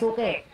Suki.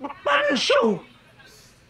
Paano show?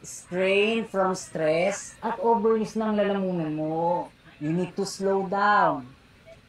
Strain from stress at overuse ng lalamunan mo. You need to slow down.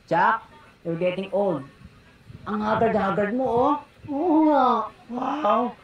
Jack, you're getting old. Ang haggard-haggard mo, oh. Oo nga. Wow.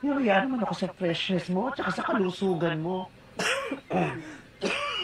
Yaya naman ako sa freshness mo at saka sa kalusugan mo.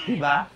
Diba?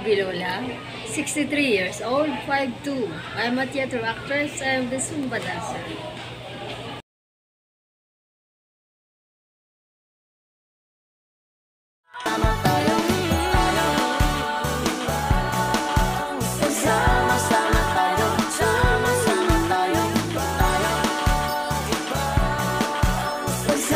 Bilola, 63 years old, 5'2". I'm a theater actress and the Zumba dancer.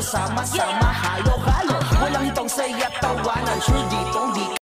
Sama-sama, halo-halo. Walang itong saya't tawanan. Sure ditong di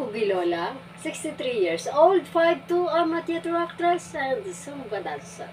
Ugilola, 63 years old, 5'2". I'm a theater actress and the Zumba dancer.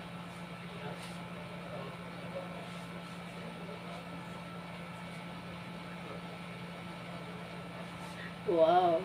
Wow.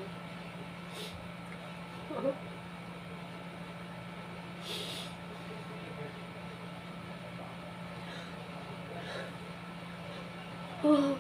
Oh.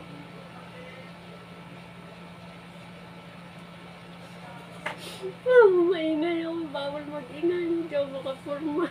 Maingay ako. Bawal mag-ingay. Hindi ako makaporma.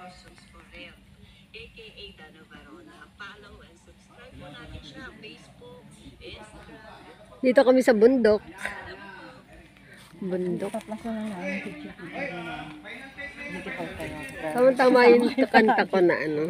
Customs for Rare, aka Dano Verona. Follow and subscribe mo natin siya. Facebook, Instagram. Dito kami sa bundok. Bundok. Tama-tama yung kanta ko na ano.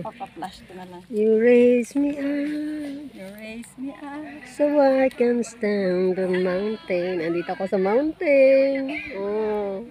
You raise me up. You raise me up. So I can stand on mountain. Andito ako sa mountain. Oh.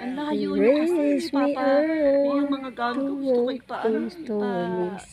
Ang layo nyo kasi, Papa. Yung mga gown ko gusto ko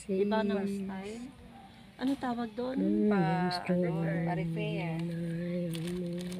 iba ng style. Ano tawag doon? Pa-repair.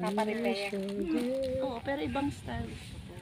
Pa-repair. Oo, pero ibang style gusto ko.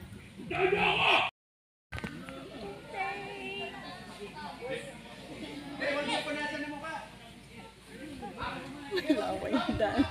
Laway yung daan.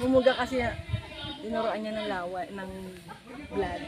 Bumuga kasi tinuruan niya ng laway, ng blood.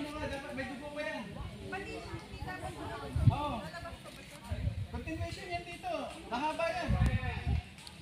Continuation yan dito. Mahaba yan.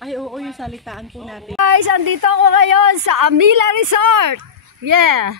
Ay, oo, yung salitaan po natin. Guys, andito ako ngayon sa Amila Resort. Yeah.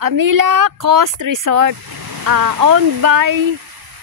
Amila Coast Resort. Owned by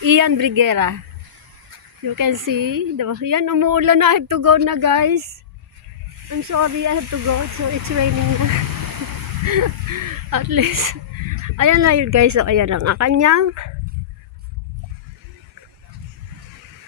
Ian Briguera. You can see. Diba? Yan, umuulan na. I have to go na, guys. I'm sorry, I have to go. So, it's raining na. At least. Ayan na yun, guys. So, ayan ang kanyang.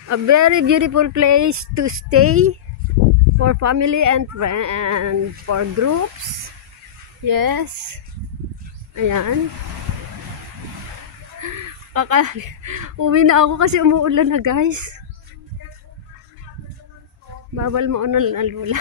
A very beautiful place to stay for family and friends and for groups. Yes. Ayan. Uwi na ako kasi umuulan na, guys. Bawal mo ano lalula.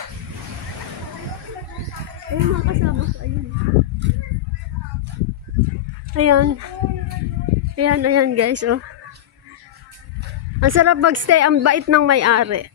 Ayun mga kasama ko. Ayun. Ayan. Ayan, ayan, guys. Oh. Ang sarap mag-stay, ang bait ng may-ari.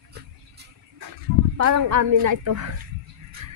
Parang amin na ito.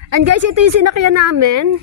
And guys, ito yung sinakyan namin.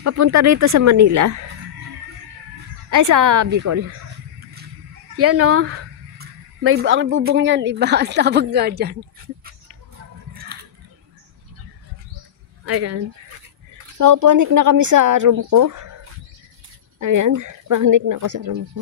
Papunta rito sa Manila. Ay, sa Bicol. Yan o. May ang bubong niyan, iba ang tawag nga dyan. Ayan. So, panik na kami sa room ko. Ayan. Panik na ako sa room ko.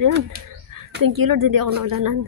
Ayan. Thank you Lord, hindi ako naulanan.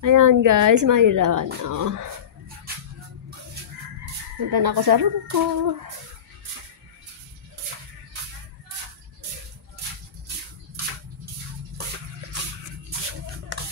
Ayan guys, mahilan. Oh. Punta na ako sa room ko.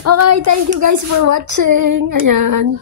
Okay, thank you guys for watching. Ayan.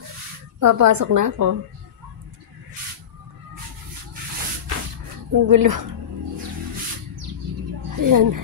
Papasok na ako. Ang gulo. Ayan.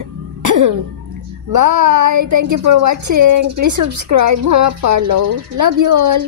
Bye! Thank you for watching. Please subscribe, ha? Follow. Love you all.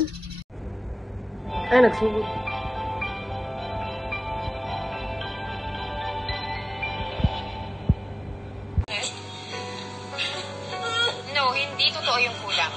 Ay, nagsugod. No, hindi totoo yung kulang.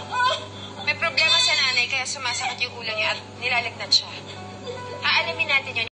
May problema sa nanay kaya sumasakit yung ulo niya at nilalagnat siya. Aalamin natin yun.